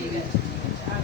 ঠিক আছে আর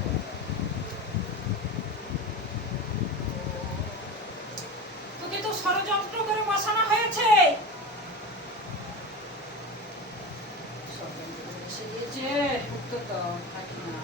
তোকে তো ষড়যন্ত্র করে বসানো হয়েছে। এসে দিয়েছে ঢুকতো তো কাকিমা।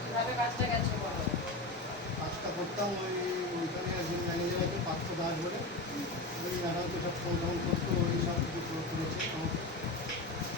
কিভাবে কাজটা গেছে বলো? কাজটা করতাম ওইখানে একজন ম্যানেজার আছে পার্থ দাস বলে, ওই ম্যাডাম তো সব ফোন টোন করতো, ওই সব কিছু করেছে।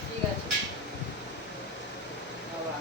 ঠিক আছে বাবা।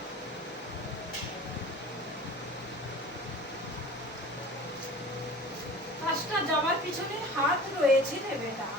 কাজটা যাওয়ার পিছনে হাত রয়েছে রে বেটা।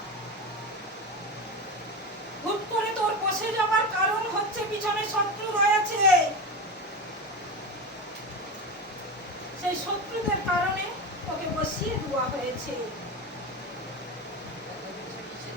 হুট করে তোর বসে যাওয়ার কারণ হচ্ছে পিছনে শত্রু রয়েছে। সেই শত্রুদের কারণে তোকে বসিয়ে দেওয়া হয়েছে।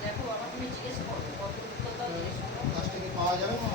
দেখো বাবা, তুমি জিজ্ঞেস করো কত উত্তরটা জিজ্ঞেস করো। কাজটা কি পাওয়া যাবে না?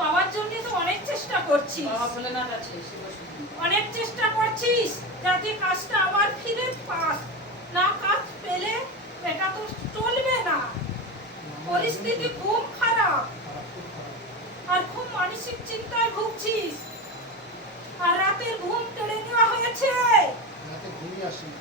পাওয়ার জন্য তো অনেক চেষ্টা করছিস। বাবা ভোলেনাথ আছে শিব শুদ্ধ। অনেক চেষ্টা করছিস যাতে কাজটা আবার ফিরে পাস। না কাজ পেলে এটা তো চলবে না। পরিস্থিতি খুব খারাপ খারাপ, খুব খারাপ। আর খুব মানসিক চিন্তায় ভুগছিস। আর রাতের ঘুম কেড়ে নেওয়া হয়েছে। রাতে ঘুমিয়ে আসি না।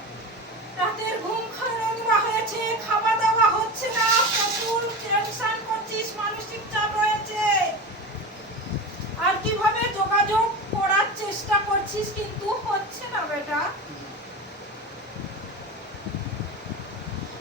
রাতের ঘুম কেড়ে নেওয়া হয়েছে, খাওয়া দাওয়া হচ্ছে না, প্রচুর টেনশন করছিস, মানসিক চাপ রয়েছে। আর কিভাবে যোগাযোগ করার চেষ্টা করছিস কিন্তু হচ্ছে না বেটা।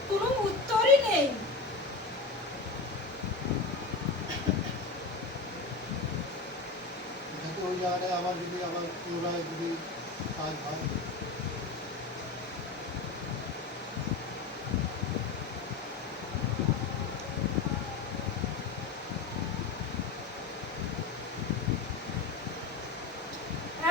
কোনো উত্তরই নেই। যাতে ওই জায়গাটায় আবার যদি আবার পুনরায় যদি কাজ হয়।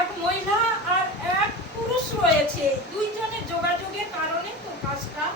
এক মহিলা আর এক পুরুষ রয়েছে। দুইজনের যোগাযোগের কারণে তো কাজটা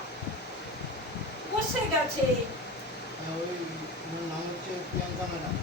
বসে গেছে। ওই ওনার নাম হচ্ছে প্রিয়াঙ্কা ম্যাডাম।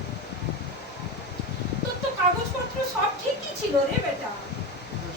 তোর তো কাগজপত্র সব ঠিকই ছিল রে বেটা,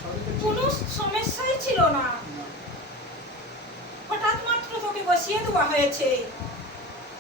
সবই তো ঠিক। কোনো সমস্যাই ছিল না। না, হঠাৎ মাত্র তোকে বসিয়ে দেওয়া হয়েছে।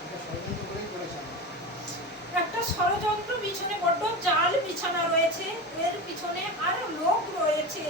এটা ষড়যন্ত্র করেই করেছে আমার। একটা ষড়যন্ত্র পিছনে বড্ড জাল বিছানা রয়েছে। এর পিছনে আরো লোক রয়েছে,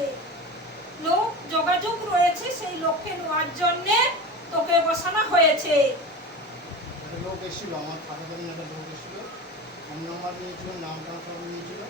লোক যোগাযোগ রয়েছে। সেই লোককে নেওয়ার জন্য তোকে বসানো হয়েছে। একটা লোক এসেছিল, আমার পাঠাকালীন একটা লোক এসেছিল, ফোন নাম্বার নিয়েছিল, নামটা সব নিয়েছিল।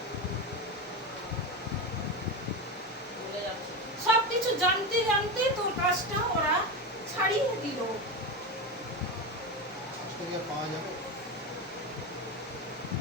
ভুলে যাচ্ছে। সবকিছু জানতে জানতে তোর কাজটা ওরা ছাড়িয়ে দিল। কাজটা কি আর পাওয়া যাবে?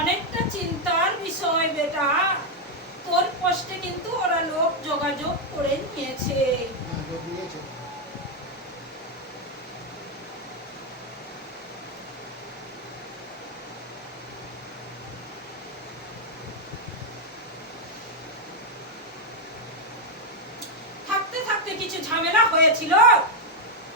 অনেকটা চিন্তার বিষয় বেটা। তোর পোস্টে কিন্তু ওরা লোক যোগাযোগ করে নিয়েছে। হ্যাঁ, লোক নিয়েছে। থাকতে থাকতে কিছু ঝামেলা হয়েছিল।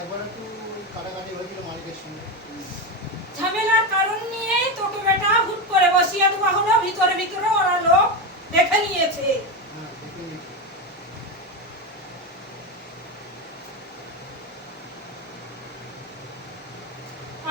একবার একটু কাটাকাটি হয়েছিল মালিকের সঙ্গে। ঝামেলার কারণ নিয়ে তোকে বেটা হুট করে বসিয়ে দেওয়া হলো। ভিতরে ভিতরে ওরা লোক দেখে নিয়েছে। হ্যাঁ, দেখে নিয়েছি।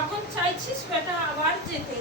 এখন চাইছিস বেটা আবার যেতে,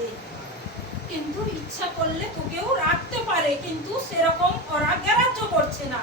কিন্তু ইচ্ছা করলে তোকেও রাখতে পারে, কিন্তু সেরকম ওরা গ্রাহ্য করছে না।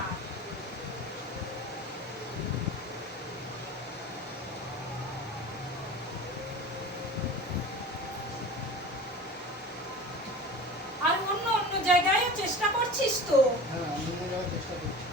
আর অন্য অন্য জায়গায় চেষ্টা করছিস তো, হ্যাঁ, অন্য জায়গায় চেষ্টা করছি।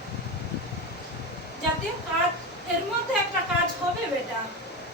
যাতে কাজ এর মধ্যে একটা কাজ হবে বেটা,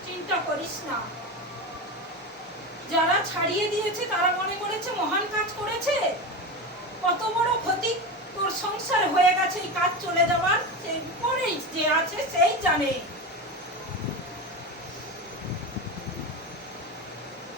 চিন্তা করিস না। যারা ছাড়িয়ে দিয়েছে তারা মনে করেছে মহান কাজ করেছে। কত বড় ক্ষতি তোর সংসার হয়ে গেছে এই কাজ চলে যাওয়ার। সেই পরেই যে আছে সেই জানে।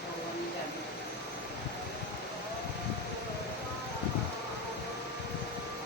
ভগবানই জানে।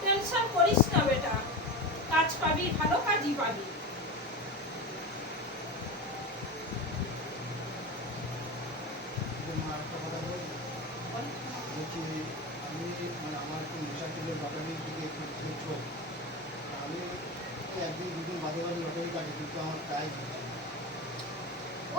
টেনশন করিস না বেটা, কাজ পাবি, ভালো কাজই পাবি। কিন্তু মা একটা কথা বলছি, বলছি আমি মানে আমার একটু নেশা টেলের লটারির দিকে একটু চোখ। আমি ওই একদিন দুদিন বাদে বাদে লটারি কাটি, কিন্তু আমার প্রায় হচ্ছে।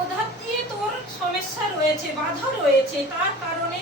ওধার দিয়ে তোর সমস্যা রয়েছে, বাধা রয়েছে, তার কারণে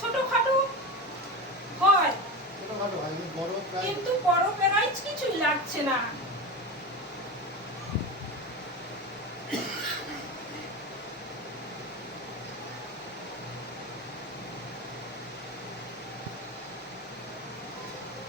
ছোটখাটো হয়, ছোটখাটো হয়, কিন্তু বড় প্রায় কিন্তু বড় প্রাইজ কিছুই লাগছে না।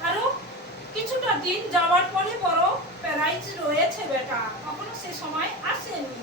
আরো কিছুটা দিন যাওয়ার পরে বড় প্রাইজ রয়েছে বেটা, এখনো সে সময় আসেনি।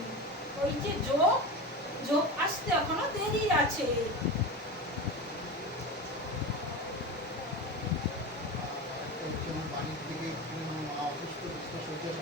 ওই যে যোগ যোগ আসতে এখনো দেরি আছে। আমার বাড়ির দিকে একটু মা অসুস্থ শয্যা।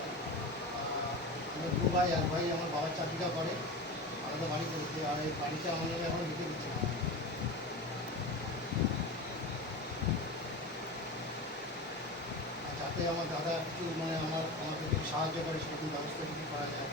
আমার দু ভাই, এক ভাই আমার বাবার চাকরিটা করে, আলাদা বাড়ি করেছে, আর এই বাড়িতে আমাদের এখনো দিতে দিচ্ছে না। আর যাতে আমার দাদা একটু মানে আমাকে একটু সাহায্য করে, সেরকম ব্যবস্থা কিছু করা যায়।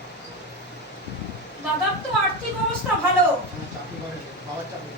দাদার তো আর্থিক অবস্থা ভালো, আমার চাকরি করে, বাবার চাকরি।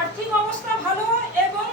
আর্থিক অবস্থা ভালো, এবং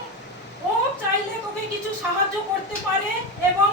ও চাইলে তোকে কিছু সাহায্য করতে পারে এবং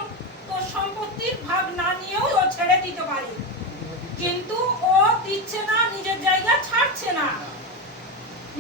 তোর সম্পত্তির ভাগ না নিয়েও ও ছেড়ে দিতে পারে, কিন্তু ও দিচ্ছে না, নিজের জায়গা ছাড়ছে না।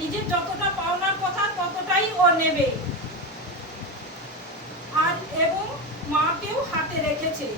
নিজের যতটা পাওনার কথা ততটাই ও নেবে, আর এবং মাকেও হাতে রেখেছে।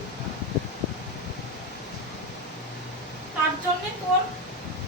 তার জন্য তোর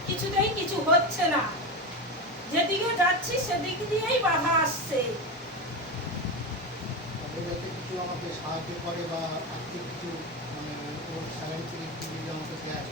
কিছুতেই কিছু হচ্ছে না, যেদিকে যাচ্ছি সেদিক দিয়েই বাধা আসছে। তাদের যাতে কিছু আমাকে সাহায্য করে বা আর্থিক কিছু মানে ওর স্যালারি থেকে একটু যদি আমাকে দেয়।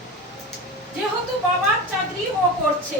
যেহেতু বাবার চাকরি ও করছে,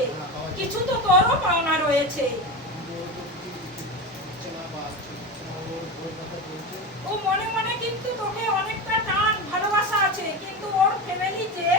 কিছু তো তোরও পাওনা রয়েছে। কিন্তু ওর তো কিছু দিচ্ছে না বা দিচ্ছে না, ওর বইয়ের কথা বলছে। ও মনে মনে কিন্তু তোকে অনেকটা টান ভালোবাসা আছে, কিন্তু ওর ফ্যামিলি যে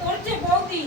তোর যে বৌদি,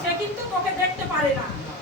সে কিন্তু তোকে দেখতে পারে না। না।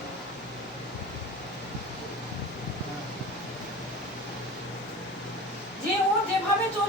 হ্যাঁ। যে ও যেভাবে চলছে